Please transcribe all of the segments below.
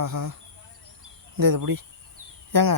ஆஹா இந்த இது எப்படி ஏங்க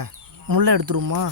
முள்ளை எடுத்துருமா?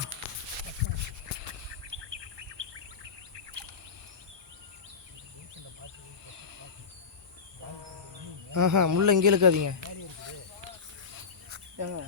முள்ளை இங்கே இழுக்காதீங்க.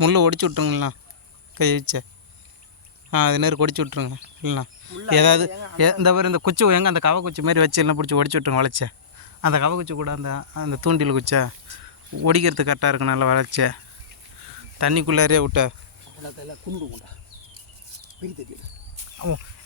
முள்ளை ஒடிச்சு விட்ருங்களா கை வச்சு? அது நேரம் ஒடிச்சு விட்ருங்க. இல்லைண்ணா ஏதாவது இந்த மாதிரி இந்த குச்சி எங்கே அந்த கவ குச்சி மாதிரி வச்சு எல்லாம் பிடிச்சி ஒடிச்சு விட்ருங்க. வளைச்ச அந்த கவ குச்சி கூட அந்த தூண்டில் குச்சை ஒடிக்கிறதுக்கு கரெக்டாக இருக்கும். நல்லா வளைச்ச தண்ணிக்குள்ளாரே விட்ட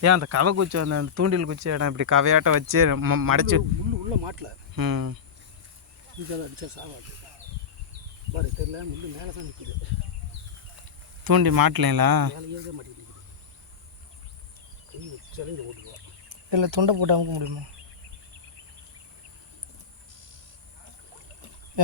ஏன் அந்த கவ குச்சி அந்த தூண்டில் குச்சி இடம் இப்படி கவையாட்டம் வச்சு மடைச்சி உள்ள மாட்டல. அடிச்சா சாவாது பாரு தெரியல. முள்ளு மேலே தான் நிற்குது. தூண்டி மாட்டலைங்களா? மேலேயே மாட்டேங்குது. கை வச்சாலே இதை ஓட்டுக்குவோம். இல்லை துண்டை போட்டு அமுக்க முடியுமா?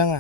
ஏங்க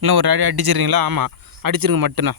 இல்லை ஒரு அடி அடிச்சிடுறீங்களா? ஆமாம் அடிச்சிருங்க மட்டுண்ணா.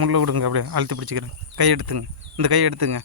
முள்ளை விடுங்க. அப்படியே அழுத்தி பிடிச்சிக்கிறேன். கை எடுத்துங்க. இந்த கை எடுத்துங்க.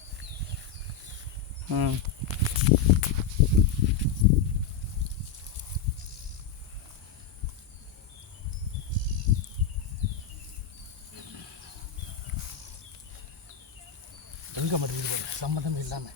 எங்கே மாட்டேங்குது போல சம்மந்தமே இல்லாமல்.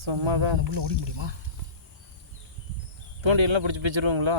சும்மா தான் அந்த முள்ளை ஓடிக்க முடியுமா? தூண்டிலாம் பிடிச்சி பிடிச்சிருவோங்களா?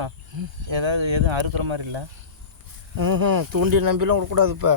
ஏதாவது எதுவும் அறுக்கிற மாதிரி இல்லை. தூண்டி நம்பிலாம் விடக்கூடாது இப்போ.